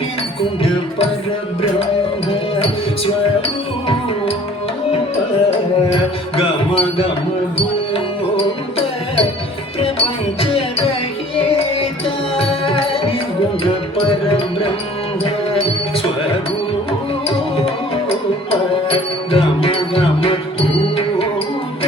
నిర్గుణ పరబ్రహ్మ స్వరూప గమ గమ భూత ప్రపంచ రహిత నిర్గుణ పరబ్రహ్మ స్వరూప గమ గమ భూత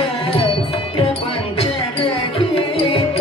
ప్రపంచ రహిత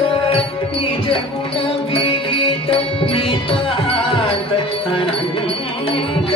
నిజ గుణ విహిత నితాంత అనంత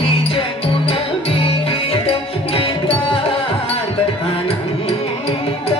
నిజ గుణ విహిత నితాంత అనంత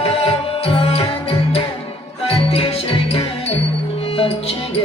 ఆనంద అతిశయ అక్షయ